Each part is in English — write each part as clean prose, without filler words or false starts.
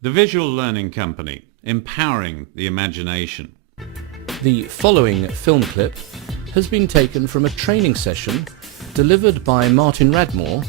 The Visual Learning Company, empowering the imagination. The following film clip has been taken from a training session delivered by Martin Radmore,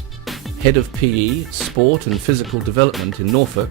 Head of PE, Sport and Physical Development in Norfolk,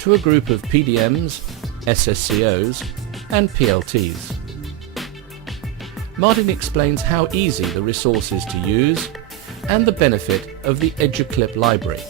to a group of PDMs, SSCOs and PLTs. Martin explains how easy the resource is to use and the benefit of the EduClip library.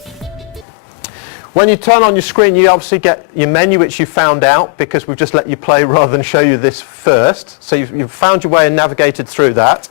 When you turn on your screen, you obviously get your menu, which you found out because we've just let you play rather than show you this first. So you've found your way and navigated through that.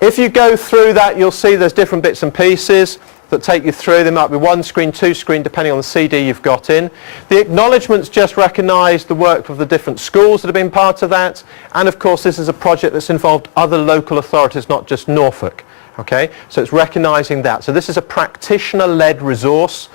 If you go through that, you'll see there's different bits and pieces that take you through. There might be one screen, two screen, depending on the CD you've got in. The acknowledgements just recognise the work of the different schools that have been part of that. And of course, this is a project that's involved other local authorities, not just Norfolk. Okay? So it's recognising that. So this is a practitioner-led resource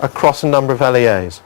across a number of LEAs.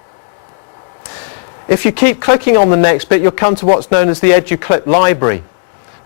If you keep clicking on the next bit, you'll come to what's known as the EduClip library.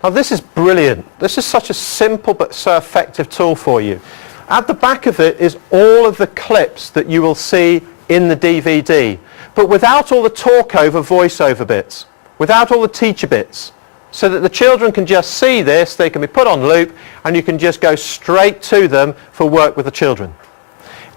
Now this is brilliant. This is such a simple but so effective tool for you. At the back of it is all of the clips that you will see in the DVD, but without all the talk-over, voice-over bits, without all the teacher bits, so that the children can just see this, they can be put on loop, and you can just go straight to them for work with the children.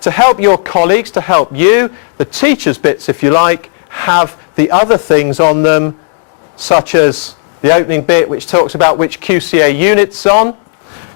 To help your colleagues, to help you, the teachers' bits, if you like, have the other things on them, such as the opening bit which talks about which QCA unit it's on.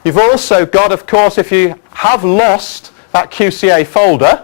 You've also got, of course, if you have lost that QCA folder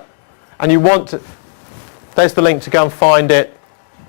and you want to, there's the link to go and find it,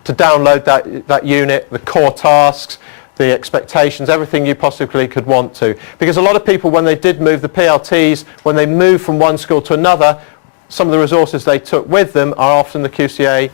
to download that unit, the core tasks, the expectations, everything you possibly could want to. Because a lot of people, when they did move the PLTs, when they moved from one school to another, some of the resources they took with them are often the QCA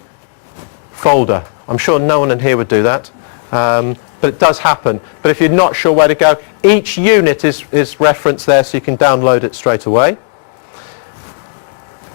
folder. I'm sure no one in here would do that, but it does happen. But if you're not sure where to go, each unit is referenced there so you can download it straight away.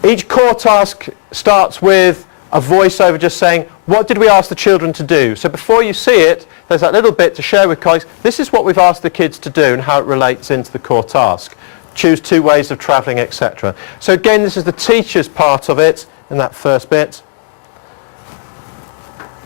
Each core task starts with a voiceover just saying, what did we ask the children to do? So before you see it, there's that little bit to share with colleagues. This is what we've asked the kids to do and how it relates into the core task. Choose 2 ways of travelling, etc. So again, this is the teacher's part of it in that first bit.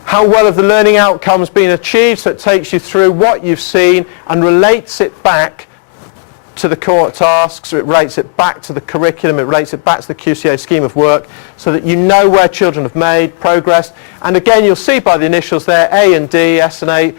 How well have the learning outcomes been achieved? So it takes you through what you've seen and relates it back to the core tasks, it relates it back to the curriculum, it relates it back to the QCA scheme of work so that you know where children have made progress. And again, you'll see by the initials there, A and D, S and A,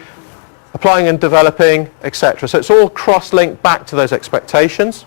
applying and developing, etc. So it's all cross-linked back to those expectations.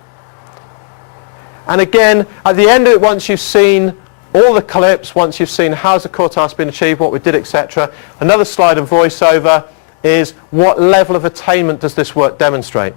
And again, at the end of it, once you've seen all the clips, once you've seen how's the core task been achieved, what we did, etc., another slide of voiceover is what level of attainment does this work demonstrate?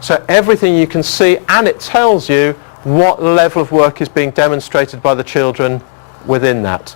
So everything you can see, and it tells you what level of work is being demonstrated by the children within that.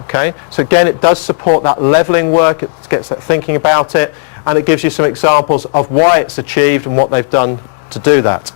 Okay? So again, it does support that levelling work, it gets that thinking about it, and it gives you some examples of why it's achieved and what they've done to do that.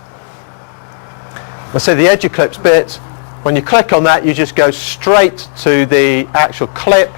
I say the EduClips bit, when you click on that, you just go straight to the actual clip.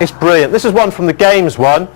It's brilliant. This is one from the games one.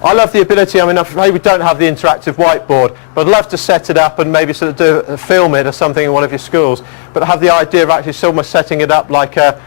I love the ability, I mean, maybe we don't have the interactive whiteboard, but I'd love to set it up and maybe sort of film it or something in one of your schools, but I have the idea of actually almost setting it up like a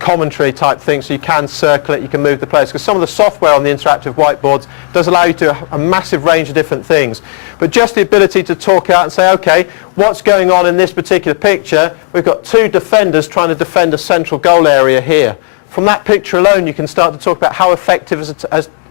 commentary type thing, so you can circle it, you can move the players, because some of the software on the interactive whiteboards does allow you to do a massive range of different things. But just the ability to talk out and say, okay, what's going on in this particular picture? We've got 2 defenders trying to defend a central goal area here. From that picture alone, you can start to talk about how effective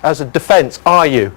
as a defence are you?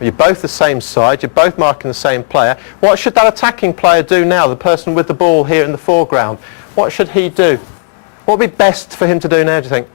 You're both the same side, you're both marking the same player. What should that attacking player do now, the person with the ball here in the foreground? What should he do? What would be best for him to do now, do you think?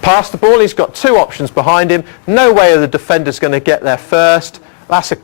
Pass the ball. He's got 2 options behind him. No way the defender's going to get there first. That's a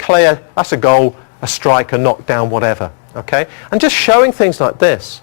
goal, a strike, a knockdown, whatever. Okay? And just showing things like this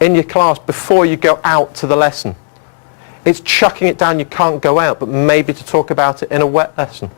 in your class before you go out to the lesson. It's chucking it down, you can't go out, but maybe to talk about it in a wet lesson.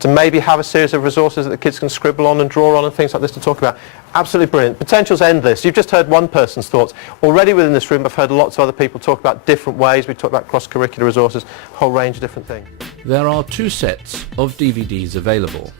To maybe have a series of resources that the kids can scribble on and draw on and things like this to talk about. Absolutely brilliant. Potential's endless. You've just heard one person's thoughts. Already within this room I've heard lots of other people talk about different ways. We talked about cross-curricular resources, a whole range of different things. There are 2 sets of DVDs available.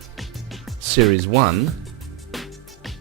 Series 1,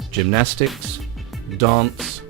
Gymnastics, Dance,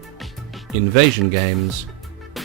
Invasion Games,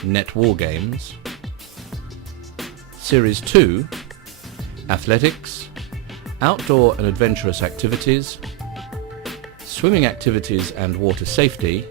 Net War Games. Series 2, Athletics, Outdoor and Adventurous Activities, Swimming Activities and Water Safety,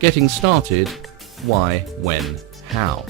Getting Started, Why, When, How.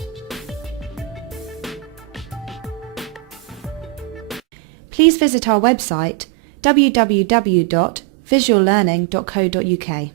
Please visit our website www.visuallearning.co.uk.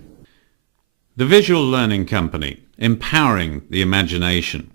The Visual Learning Company, empowering the imagination.